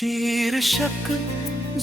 शीर्षक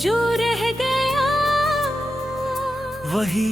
जो रह गया वही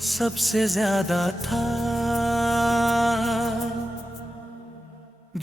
सबसे ज्यादा था।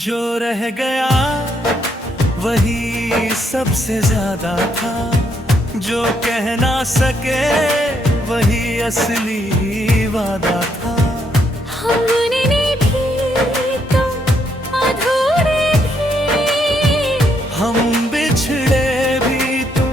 जो रह गया वही सबसे ज्यादा था। जो कह ना सके वही असली वादा था। हमने भी तो अधूरे थे, हम बिछड़े भी तो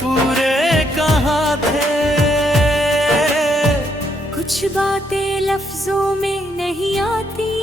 पूरे कहाँ थे। कुछ बातें लफ्जों में नहीं आती,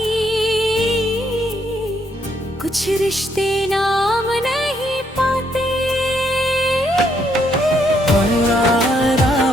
कुछ रिश्ते नाम नहीं पाते।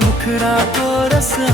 मुखरा को रसा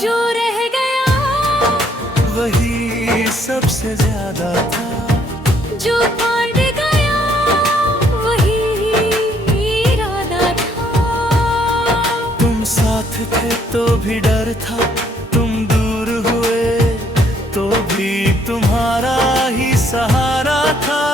जो रह गया वही सबसे ज्यादा था। जो पाट गया वही इरादा था। तुम साथ थे तो भी डर था, तुम दूर हुए तो भी तुम्हारा ही सहारा था।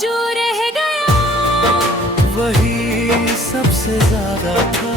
जो रह गया वही सबसे ज्यादा था।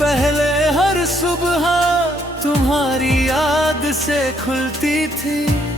पहले हर सुबह तुम्हारी याद से खुलती थी।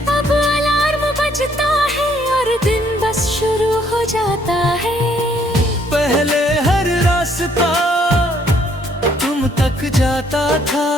अब अलार्म बजता है और दिन बस शुरू हो जाता है। पहले हर रास्ता तुम तक जाता था,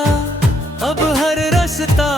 अब हर रास्ता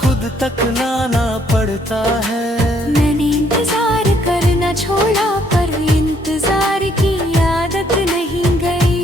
खुद तक लाना पड़ता है। मैंने इंतजार करना छोड़ा पर इंतजार की आदत नहीं गई।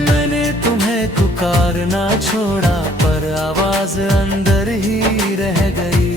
मैंने तुम्हें पुकारना छोड़ा पर आवाज अंदर ही रह गई।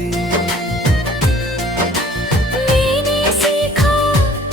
मैंने सीखा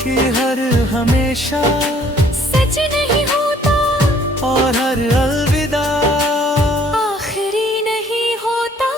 कि हर हमेशा सच नहीं होता और हर अलविदा आखिरी नहीं होता।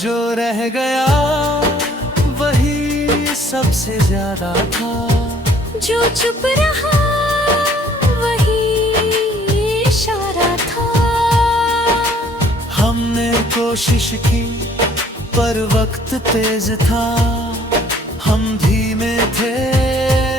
जो रह गया वही सबसे ज्यादा था। जो चुप रहा वही इशारा था। हमने कोशिश की पर वक्त तेज था। हम धीमे थे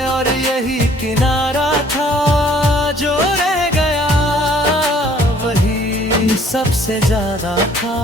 और यही किनारा था। जो रह गया वही सबसे ज्यादा था।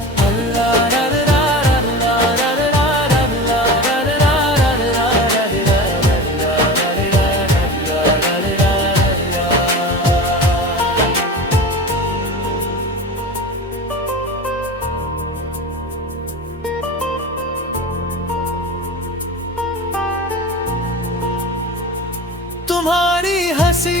तुम्हारी हंसी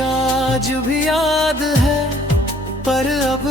आज भी याद है पर अब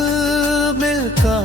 मिलका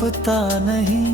पता नहीं।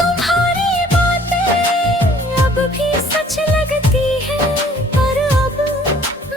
तुम्हारी बातें अब भी सच लगती है पर अब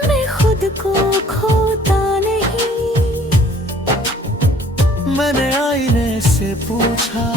मैं खुद को खोता नहीं। मैंने आईने से पूछा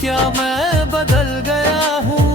क्या मैं बदल गया हूँ।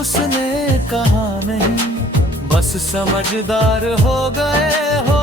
उसने कहा नहीं बस समझदार हो गए हो।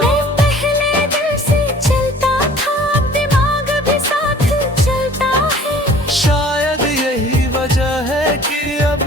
मैं पहले दिल से चलता था, अब दिमाग भी साथ चलता है। शायद यही वजह है कि अब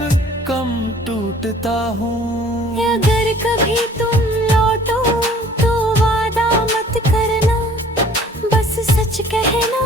कम टूटता हूँ। अगर कभी तुम लौटो तो वादा मत करना, बस सच कहना।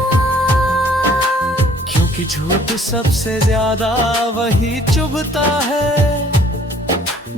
क्योंकि झूठ सबसे ज्यादा वही चुभता है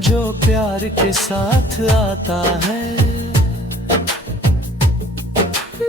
जो प्यार के साथ आता है।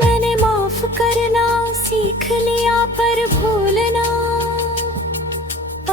मैंने माफ करना सीख लिया पर भूलना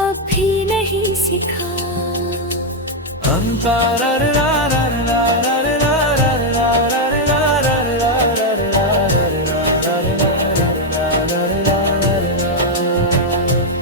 अब भी नहीं। नहीं सिखा।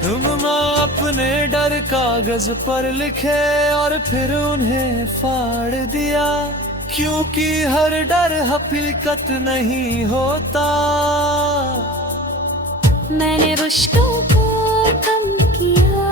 तुम अपने डर कागज पर लिखे और फिर उन्हें फाड़ दिया, क्योंकि हर डर हकीकत नहीं होता। मैंने रिश्तों को कम किया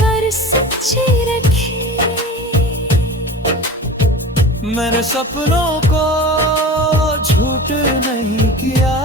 पर सच्चे रखे। मैंने सपनों को झूठ नहीं किया,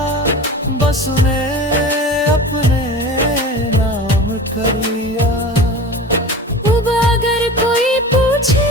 बस उन्हें अपने नाम कर लिया। अब अगर कोई पूछे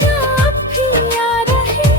क्या अब भी याद है,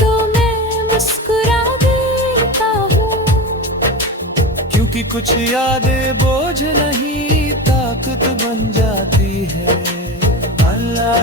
तो मैं मुस्कुरा देता हूँ, क्योंकि कुछ यादें बोझ नहीं ताकत बन जाती है। अल्लाह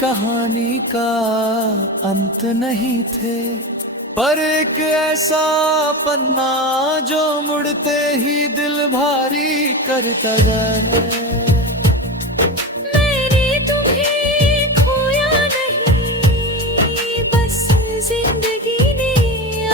कहानी का अंत नहीं थे, पर एक ऐसा पन्ना जो मुड़ते ही दिल भारी करता गया। मैंने तुम्हें खोया नहीं, बस जिंदगी ने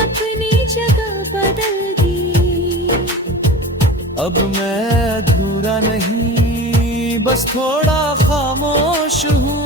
अपनी जगह बदल दी। अब मैं अधूरा नहीं, बस थोड़ा खामोश हूँ।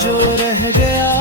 जो रह गया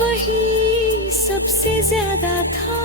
वही सबसे ज्यादा था,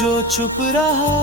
जो चुप रहा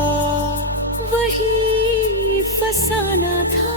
वही फसाना था।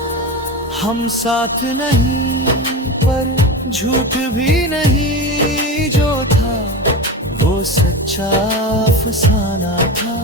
हम साथ नहीं पर झूठ भी नहीं, जो था वो सच्चा फसाना था।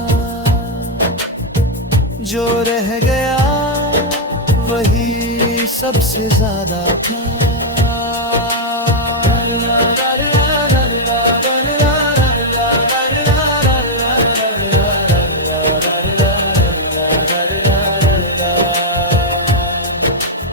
जो रह गया वही सबसे ज्यादा था।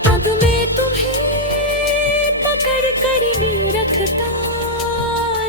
अब मैं तुम्हें पकड़ कर नहीं रखता,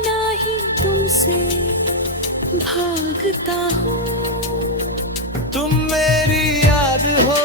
ना ही तुमसे भागता हूँ। तुम मेरी याद हो,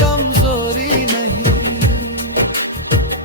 कमजोरी नहीं,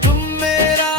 तुम मेरा।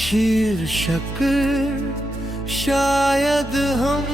शीर्षक शायद हम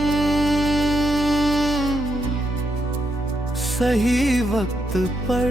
सही वक्त पर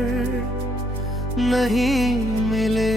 नहीं मिले,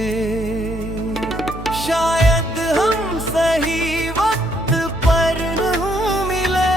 शायद हम सही वक्त पर नहीं मिले।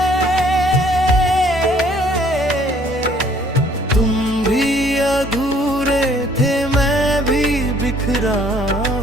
तुम भी अधूरे थे, मैं भी बिखरा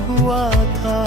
हुआ था।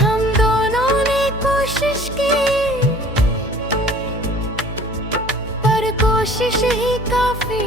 हम दोनों ने कोशिश की, पर कोशिश ही काफी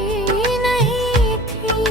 नहीं थी।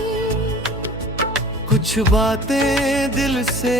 कुछ बातें दिल से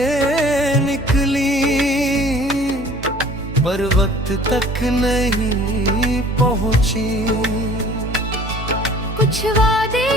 निकली, पर वक्त तक नहीं पहुंची। कुछ वादे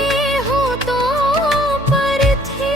हो तो पर थे,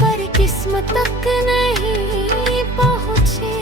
पर किस्मत तक नहीं पहुंचे।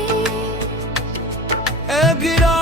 ए गिरा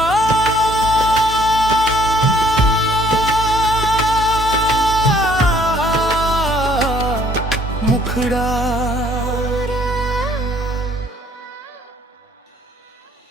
मुखड़ा,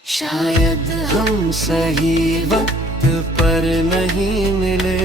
शायद हम सही वक्त पर नहीं मिले,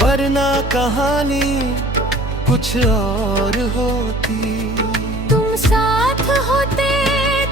वरना कहानी कुछ और होती। तुम साथ होते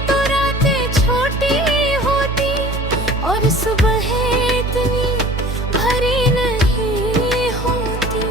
तो रातें छोटी होती, और सुबह इतनी भरी नहीं होती।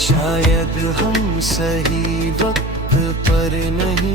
शायद हम सही वक्त पर नहीं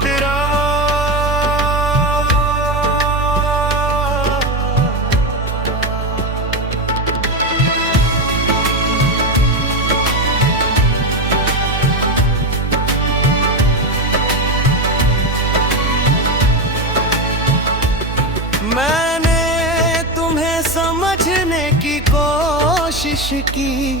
आशिकी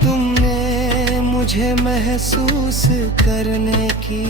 तुमने मुझे महसूस करने की,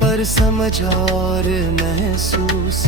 पर समझ और महसूस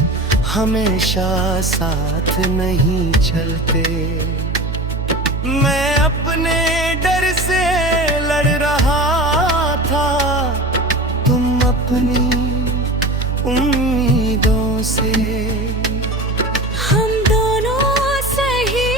हमेशा साथ नहीं चलते। मैं अपने डर से लड़ रहा था, तुम अपनी उम्मीदों से। हम दोनों सही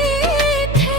थे,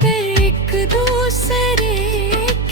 पर एक दूसरे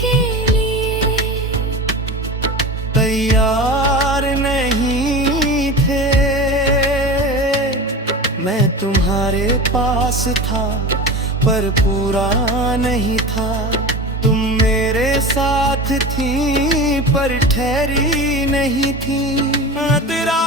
के लिए तैयार नहीं थे। मैं तुम्हारे पास था पर पूरा नहीं था, तुम मेरे साथ थी पर ठहरी नहीं थी। तेरा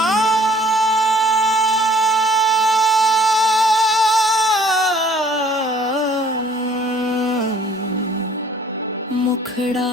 मुखड़ा,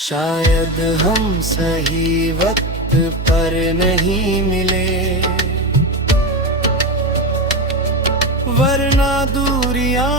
शायद हम सही वक्त पर नहीं मिले, वरना दूरियां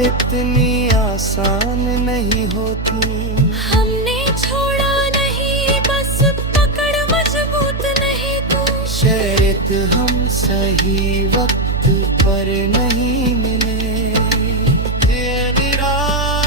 इतनी आसान नहीं होती। हमने छोड़ा नहीं, बस पकड़ मजबूत नहीं तू। शायद हम सही वक्त पर नहीं मिले। ये निराश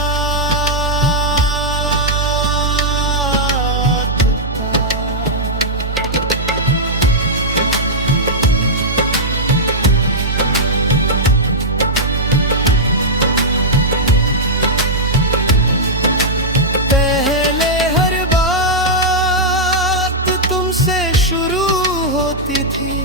थी,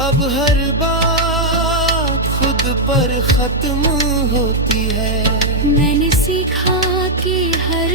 अब हर बात खुद पर खत्म होती है। मैंने सीखा कि हर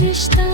रिश्ता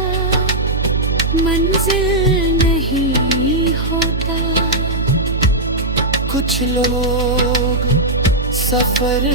मंजिल नहीं होता। कुछ लोग सफर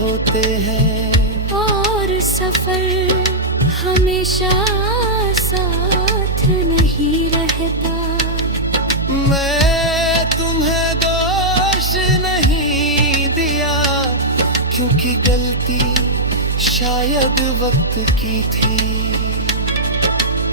होते हैं और सफर हमेशा साथ नहीं रहता। मैं तुम्हें दोष नहीं दिया, क्योंकि गलती शायद वक्त की थी।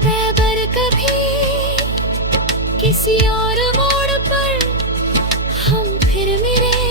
अगर कभी किसी और मोड़ पर हम फिर मिले,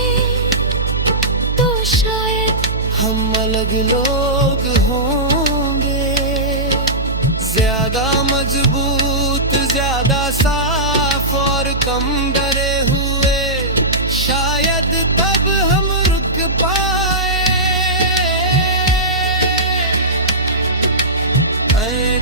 तो शायद हम अलग लोग होंगे, ज्यादा मजबूत, ज्यादा साफ और कम डरे हुए। शायद तब हम रुक पाए।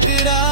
तेरा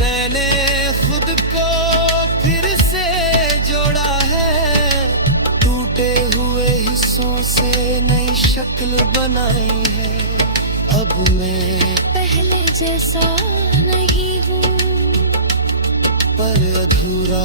मैंने खुद को फिर से जोड़ा है, टूटे हुए हिस्सों से नई शक्ल बनाई है। अब मैं पहले जैसा नहीं हूँ, पर अधूरा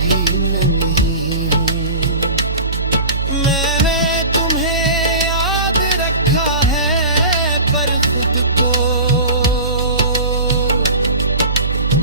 भी नहीं हूँ। मैंने तुम्हें याद रखा है, पर खुद को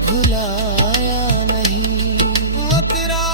भुलाया नहीं। वो तेरा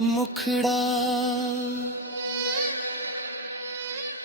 मुखड़ा,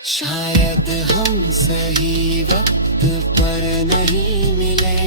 शायद हम सही वक्त पर नहीं मिले,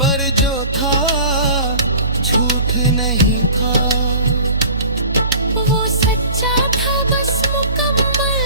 पर जो था झूठ नहीं था। वो सच्चा था, बस मुकम्मल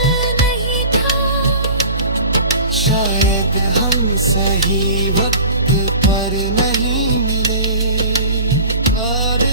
नहीं था। शायद हम सही वक्त पर नहीं मिले, और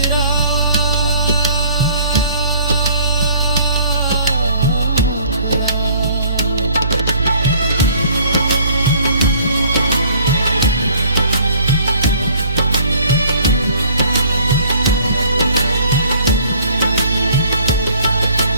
मुखड़ा।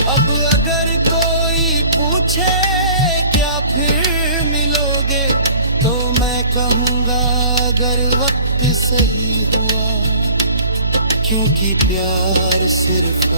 अब अगर कोई पूछे क्या फिर मिलोगे, तो मैं कहूँगा अगर वक्त सही हुआ क्योंकि प्यार सिर्फ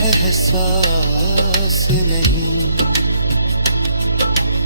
एहसास नहीं,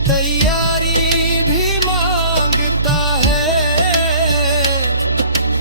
तैयारी भी मांगता है।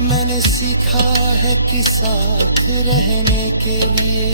मैंने सीखा है कि साथ रहने के लिए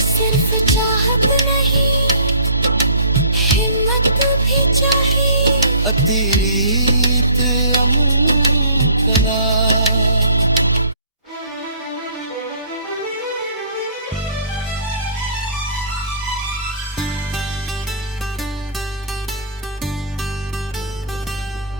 सिर्फ चाहत नहीं, हिम्मत भी चाहिए। अतीत अमूतना।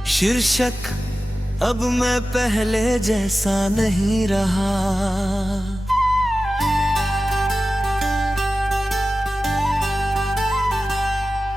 शीर्षक अब मैं पहले जैसा नहीं रहा।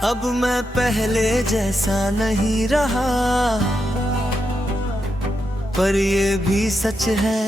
अब मैं पहले जैसा नहीं रहा, पर ये भी सच है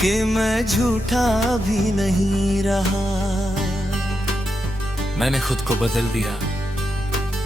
कि मैं झूठा भी नहीं रहा। मैंने खुद को बदल दिया,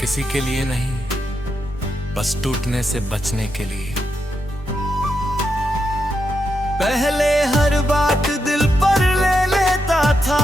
किसी के लिए नहीं, बस टूटने से बचने के लिए। पहले हर बात दिल पर ले लेता था,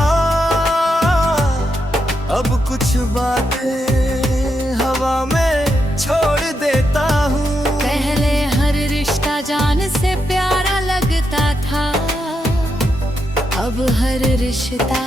अब कुछ बातें हवा में छोड़ देता हूँ। पहले हर रिश्ता जान से प्यारा लगता था, अब हर रिश्ता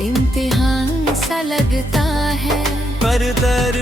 इम्तिहान सा लगता है। पर दर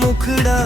मुखड़ा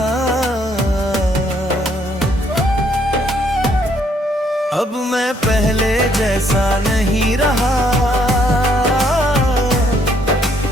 अब मैं पहले जैसा नहीं रहा,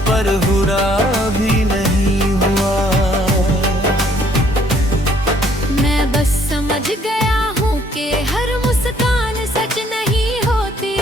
पर बुरा भी नहीं हुआ। मैं बस समझ गया हूँ कि हर मुस्कान सच नहीं होती।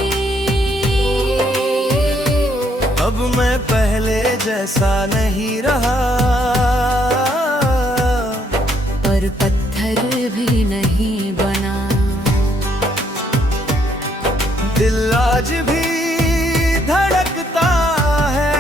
अब मैं पहले जैसा नहीं रहा, पर पत्थर भी नहीं बना। दिल आज भी धड़कता है,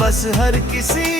बस हर किसी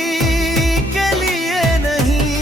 के लिए नहीं।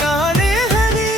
यानी हरी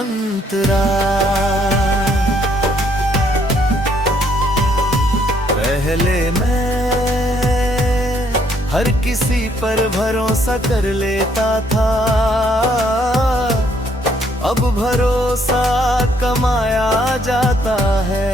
अंतरा। पहले मैं हर किसी पर भरोसा कर लेता था, अब भरोसा कमाया जाता है।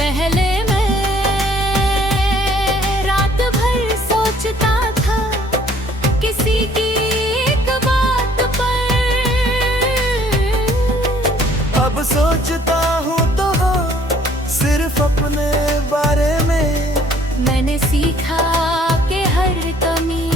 पहले मैं रात भर सोचता था किसी की एक बात पर, अब सोचता हूँ तो सिर्फ अपने बारे में। मैंने सीखा कि हर कमी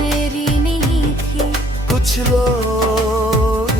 मेरी नहीं थी। कुछ लोग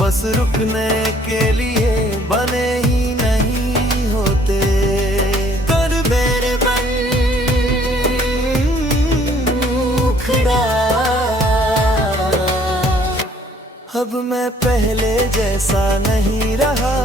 बस रुकने के लिए बने ही नहीं होते। कर मेरे बन मुखड़ा। अब मैं पहले जैसा नहीं रहा,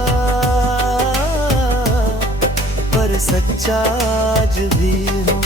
पर सच्चा आज भी हूँ।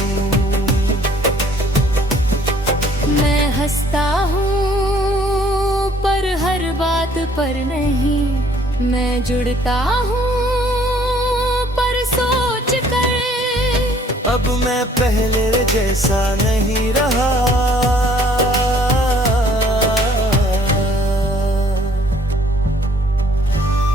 मैं हंसता हूँ पर हर बात पर नहीं, मैं जुड़ता हूँ पर सोच कर। अब मैं पहले जैसा नहीं रहा,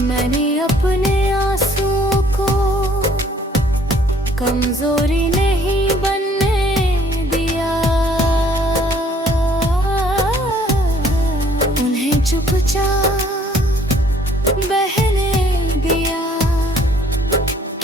मैंने अपने आंसुओं को कमजोरी नहीं बनने दिया, उन्हें चुपचाप बहने दिया।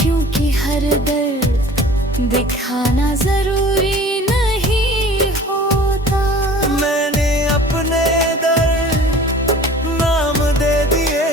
क्योंकि हर दर्द दिखाना जरूरी नहीं होता। मैंने अपने दर्द नाम दे दिए,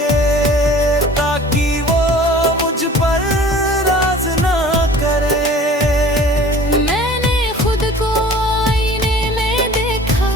ताकि वो मुझ पर राज ना करे। मैंने खुद को आईने में देखा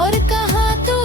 और कहा तू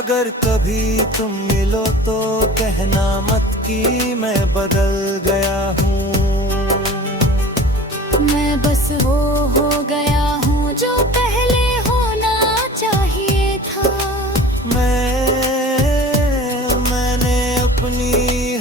अगर कभी तुम मिलो तो कहना मत कि मैं बदल गया हूँ। मैं बस वो हो गया हूँ जो पहले होना चाहिए था। मैंने अपनी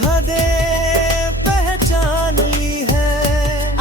हदें पहचान ली है।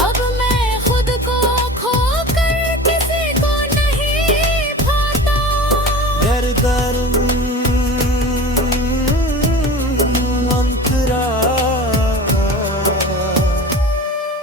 अब मैं खुद को खोकर किसी को नहीं पाता। दर दर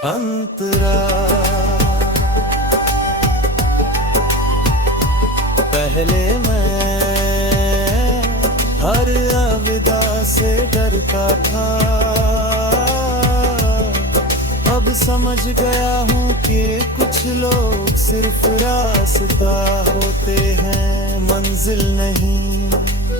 अंतरा पहले मैं हर अलविदा से डरता था। अब समझ गया हूँ कि कुछ लोग सिर्फ रास्ता होते हैं, मंजिल नहीं।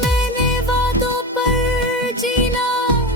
मैंने वादों पर जीना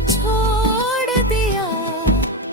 छोड़ दिया,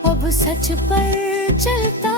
अब सच पर चलता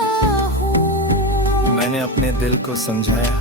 हूँ। मैंने अपने दिल को समझाया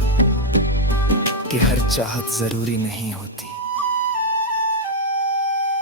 कि हर चाहत जरूरी नहीं होती,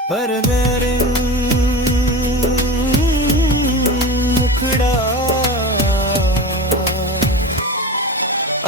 पर मेरे मुखड़ा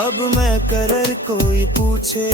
अब मैं करर कोई पूछे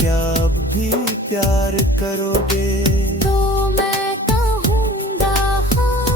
क्या अब भी प्यार करोगे, तो मैं कहूँगा हाँ।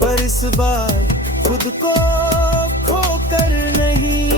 पर इस बार खुद को खो कर नहीं,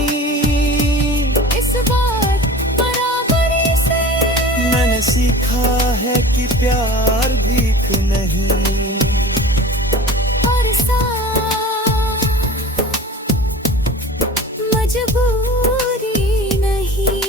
इस बार बराबरी से मैंने सीखा है कि प्यार भीख नहीं। और साथ मजबूरी नहीं।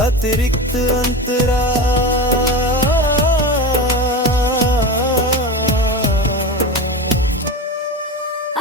अतिरिक्त अंतरा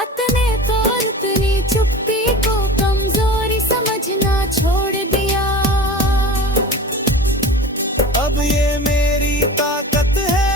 अतने तो उतनी चुप्पी को कमजोरी समझना छोड़ दिया। अब ये मेरी ताकत है,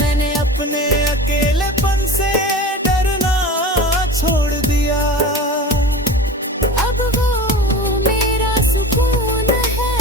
मैंने अपने अकेलेपन से डरना छोड़ दिया। अब वो मेरा सुकून है।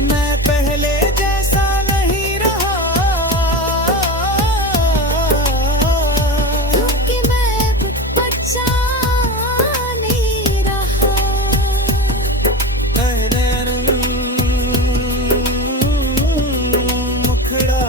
मैं पहले जैसा नहीं रहा, क्योंकि मैं अब बच्चा नहीं रहा। मुखड़ा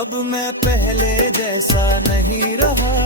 अब मैं पहले जैसा नहीं रहा।